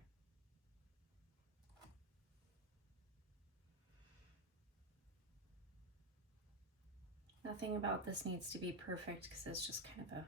Nothing about this needs to be perfect because it's just kind of a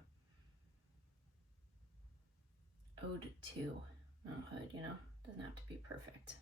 ode to Mount Hood, you know? Doesn't have to be perfect.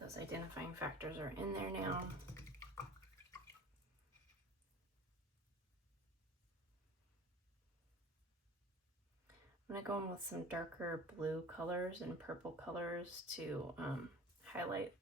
Those identifying factors are in there now. I'm gonna go in with some darker blue colors and purple colors to highlight,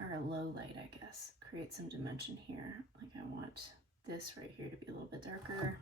or low light, I guess. Create some dimension here. Like I want this right here to be a little bit darker.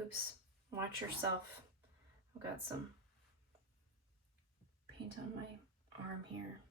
Oops, watch yourself. I've got some paint on my arm here.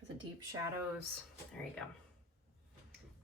For the deep shadows, there you go.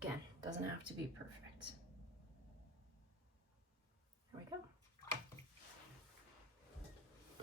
Again, doesn't have to be perfect. There we go.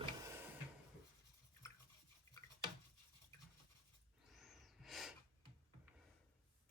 I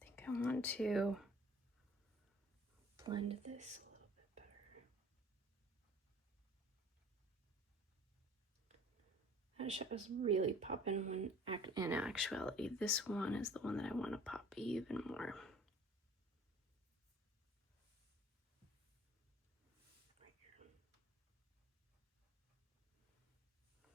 think I want to blend this a little bit better. That shadow's really popping when in actuality, this one is the one that I want to pop even more.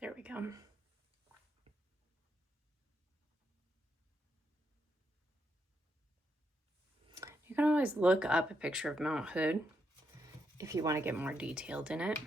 There we go. You can always look up a picture of Mount Hood if you want to get more detailed in it.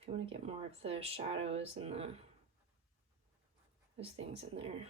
If you want to get more of the shadows and those things in there.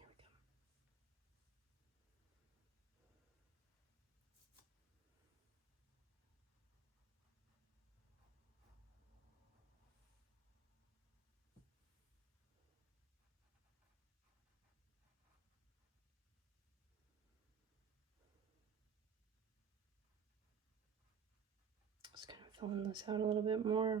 Just kind of filling this out a little bit more.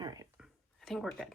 All right, I think we're good.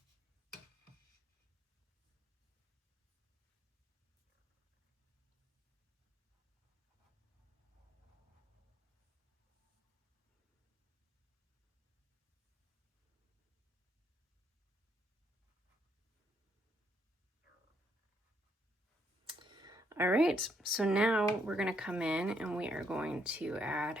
All right, so now we're going to come in and we are going to add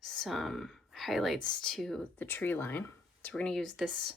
some highlights to the tree line. So we're going to use this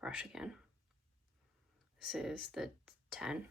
brush again. This is the 10.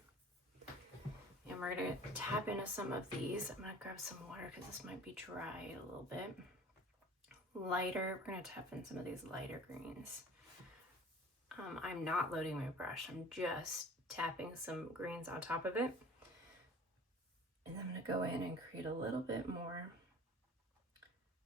And we're going to tap into some of these. I'm going to grab some water because this might be dry a little bit. Lighter, we're going to tap in some of these lighter greens. I'm not loading my brush. I'm just tapping some greens on top of it. And I'm going to go in and create a little bit more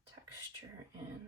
texture in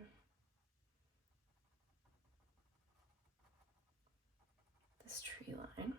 this tree line.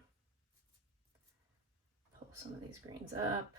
Pull some of these greens up.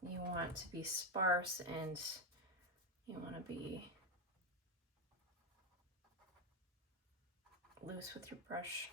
You want to be sparse and you want to be loose with your brush.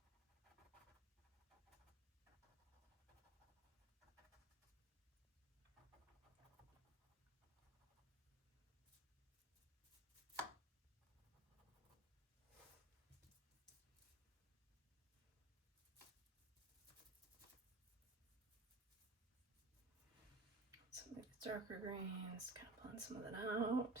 Some of the darker greens, kind of blend some of that out.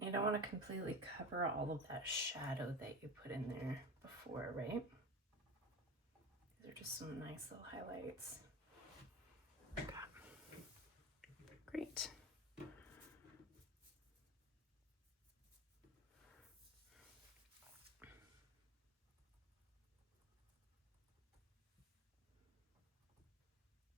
You don't want to completely cover all of that shadow that you put in there before, right? These are just some nice little highlights. Okay. Great.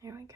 Here we go.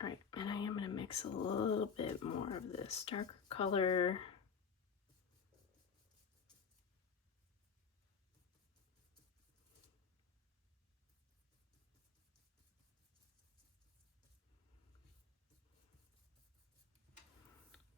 All right, and I am going to mix a little bit more of this darker color.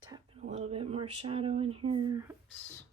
Tap in a little bit more shadow in here. Oops.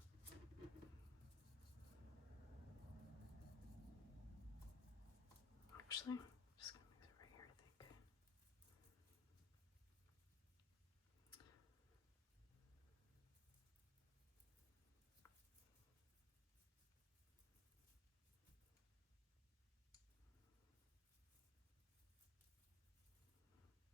Actually, I'm just going to mix it right here, I think.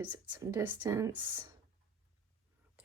Gives it some distance.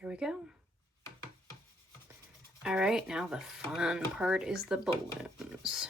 There we go. All right, now the fun part is the balloons.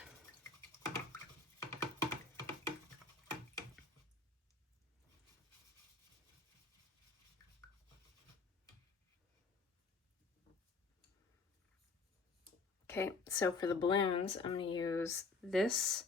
Okay, so for the balloons, I'm going to use this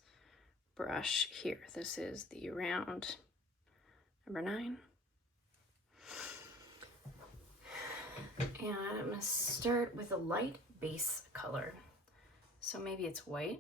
brush here. This is the round number 9. And I'm going to start with a light base color. So maybe it's white.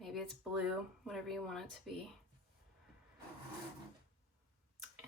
Maybe it's blue, whatever you want it to be.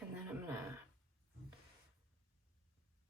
And then I'm going to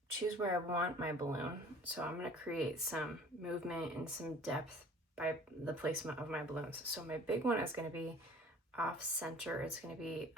choose where I want my balloon. So I'm going to create some movement and some depth by the placement of my balloons. So my big one is going to be off center. It's going to be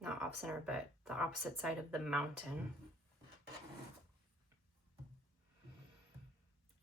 not off center, but the opposite side of the mountain.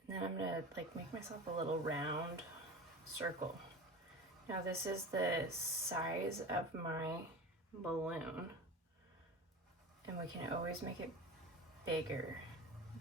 And then I'm going to like make myself a little round circle. Now this is the size of my balloon, and we can always make it bigger,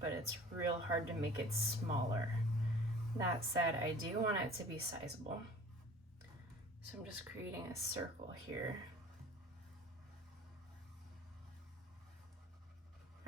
but it's real hard to make it smaller. That said, I do want it to be sizable. So I'm just creating a circle here.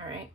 All right.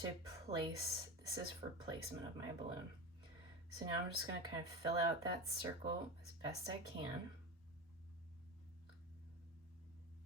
To place, this is for placement of my balloon. So now I'm just going to kind of fill out that circle as best I can.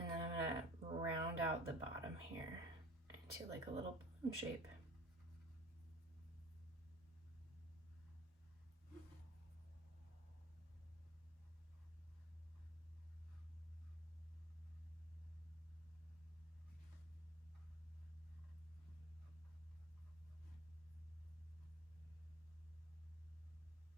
And then I'm going to round out the bottom here into like a little balloon shape.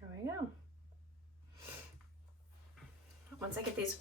There we go. Once I get these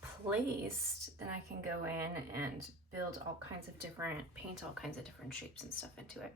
placed, then I can go in and build all kinds of different, paint all kinds of different shapes and stuff into it.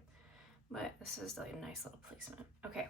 But this is like a nice little placement. Okay,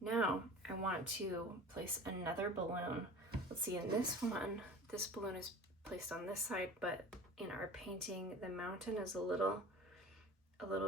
now I want to place another balloon. Let's see, in this one, this balloon is placed on this side, but in our painting, the mountain is a little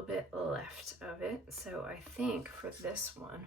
bit left of it. So I think for this one,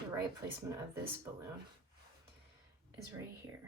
the right placement of this balloon is right here.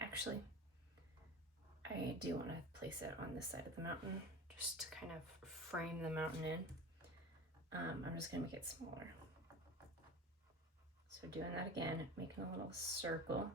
Actually, I do want to place it on this side of the mountain just to kind of frame the mountain in. I'm just going to make it smaller. So doing that again, making a little circle,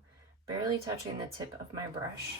barely touching the tip of my brush.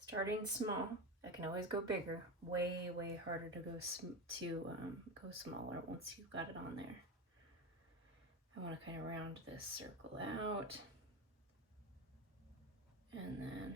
Starting small, I can always go bigger. Way, way harder to go smaller once you've got it on there. I want to kind of round this circle out and then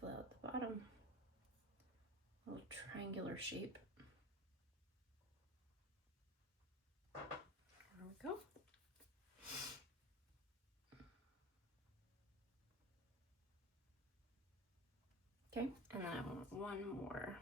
fill out the bottom. A little triangular shape. There we go. Okay, and then I want one more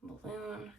balloon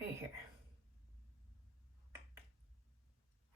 right here.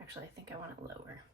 Actually, I think I want it lower.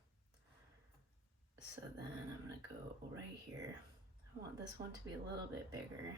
So then I'm gonna go right here. I want this one to be a little bit bigger.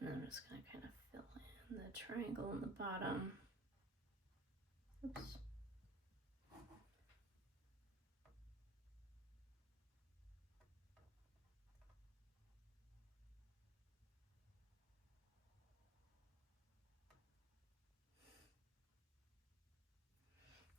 And then I'm just gonna kind of fill in the triangle in the bottom. Oops.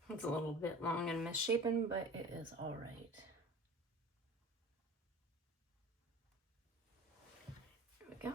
It's a little bit long and misshapen, but it is all right. There we go.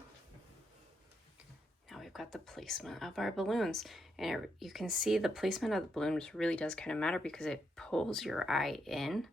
Now we've got the placement of our balloons. And you can see the placement of the balloons really does kind of matter because it pulls your eye in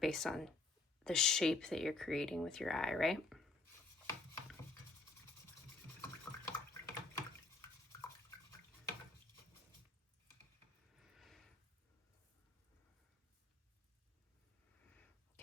based on the shape that you're creating with your eye, right?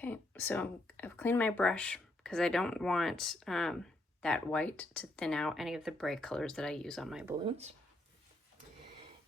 Okay, so I've cleaned my brush because I don't want that white to thin out any of the bright colors that I use on my balloons.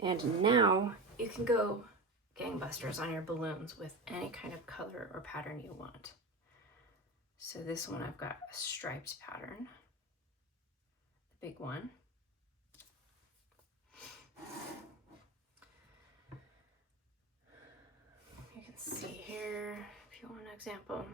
And now you can go gangbusters on your balloons with any kind of color or pattern you want. So this one I've got a striped pattern, the big one. You can see here if you want an example.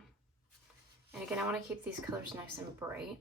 And again, I want to keep these colors nice and bright.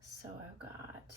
So I've got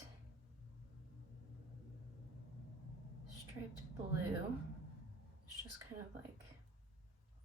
striped blue. It's just kind of like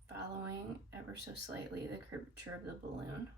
following ever so slightly the curvature of the balloon.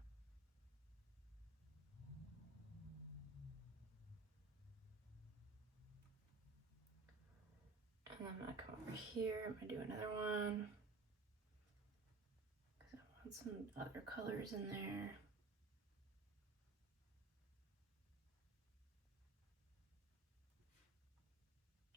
And then I'm gonna come over here, I'm gonna do another one because I want some other colors in there.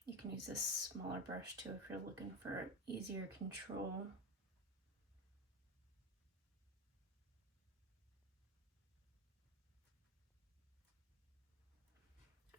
You can use this smaller brush too if you're looking for easier control.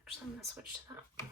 Actually, I'm gonna switch to that.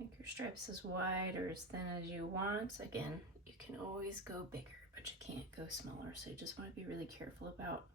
Make your stripes as wide or as thin as you want. Again, you can always go bigger, but you can't go smaller. So you just want to be really careful about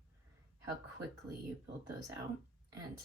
how quickly you build those out. And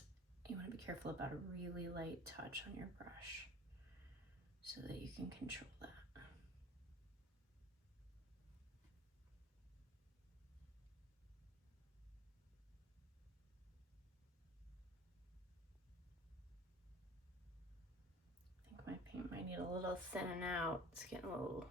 you want to be careful about a really light touch on your brush so that you can control that. My paint might need a little thinning out. It's getting a little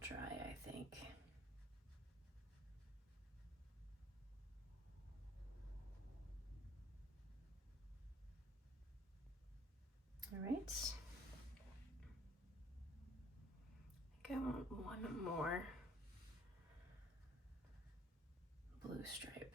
dry, I think. All right. I think I want one more blue stripe.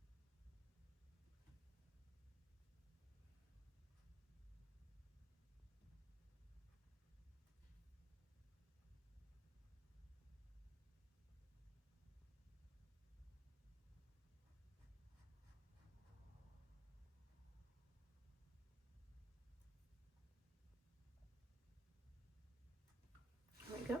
There we go.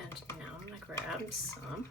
And now I'm gonna grab some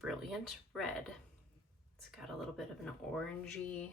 Brilliant Red. It's got a little bit of an orangey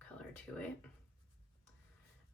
color to it.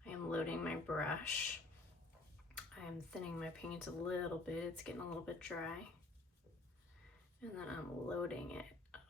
I am loading my brush. I am thinning my paint a little bit. It's getting a little bit dry. And then I'm loading it up.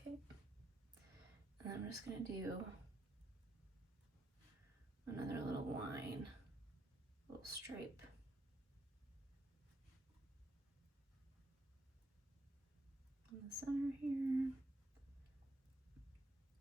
Okay. And I'm just gonna do another little line, little stripe. In the center here.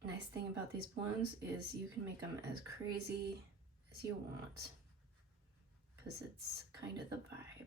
Nice thing about these balloons is you can make them as crazy as you want because it's kind of the vibe.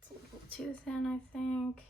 It's a little too thin, I think.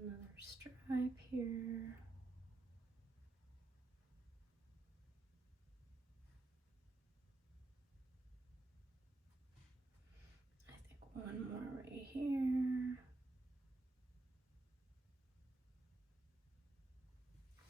Another stripe here. here.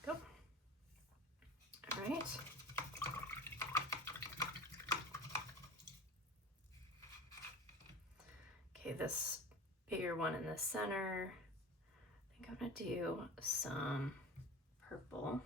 Go. All right. Okay, this bigger one in the center. I think I'm gonna do some purple.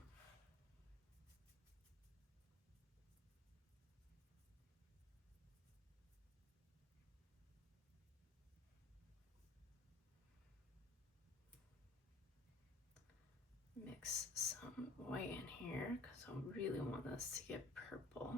Mix some white in here because I really want this to get purple.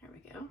There we go.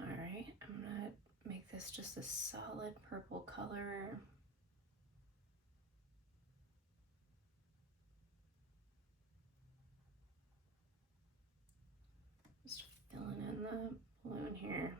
All right, I'm gonna make this just a solid purple color. Just filling in the balloon here.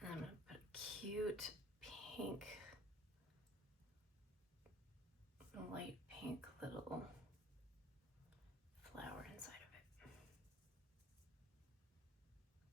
And I'm gonna put a cute pink, light pink little flower inside of it.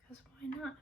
Because why not?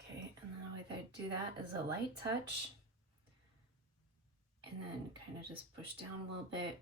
Okay, and then the way that I do that is a light touch, and then kind of just push down a little bit.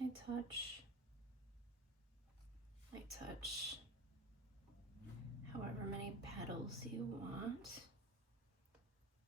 Light touch, light touch. However many petals you want.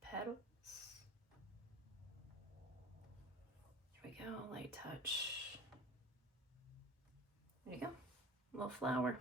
Petals. There we go, light touch. There you go, little flower.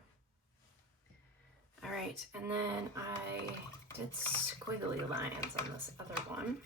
All right, and then I did squiggly lines on this other one.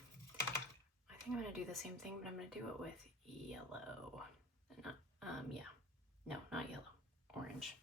I think I'm gonna do the same thing, but I'm gonna do it with yellow. Yeah, no, not yellow, orange,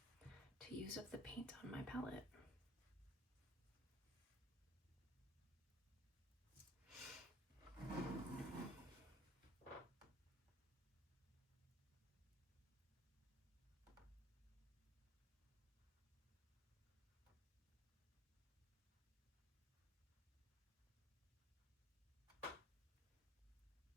to use up the paint on my palette.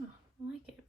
Oh, I like it.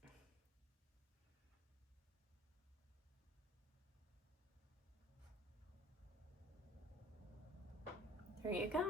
There you go.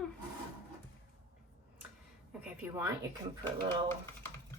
Okay, if you want, you can put little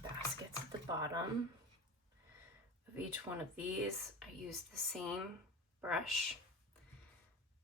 baskets at the bottom of each one of these. I use the same brush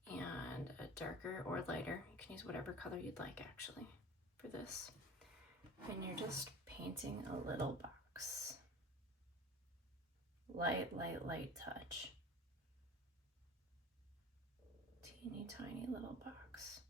and a darker or lighter. You can use whatever color you'd like actually for this. And you're just painting a little box. Light, light, light touch. Teeny tiny little box.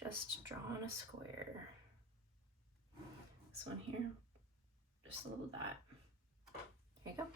Just draw on a square. This one here, just a little dot. There you go.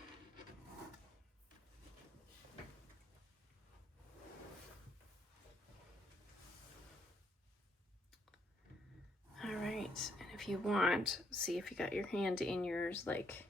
All right, and if you want, see if you got your hand in yours like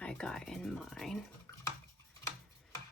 I got in mine.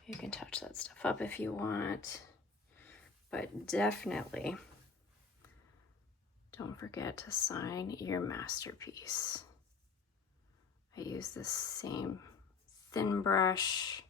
You can touch that stuff up if you want, but definitely don't forget to sign your masterpiece. I use this same thin brush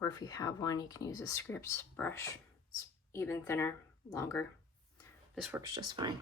or if you have one, you can use a script brush. It's even thinner, longer. This works just fine.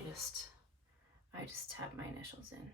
I just tap my initials in.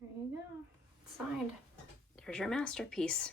There you go, signed. There's your masterpiece.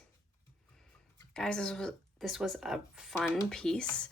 Guys, this was a fun piece.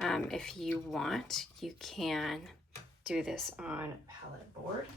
If you want, you can do this on a palette board,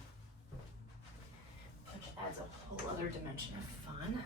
which adds a whole other dimension of fun.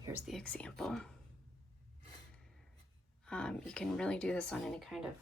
Here's the example. You can really do this on any kind of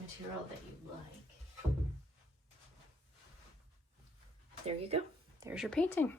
material that you like. There you go. There's your painting.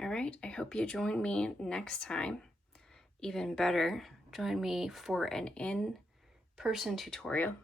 All right, I hope you join me next time. Even better, join me for an in-person tutorial.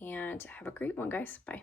And have a great one, guys. Bye.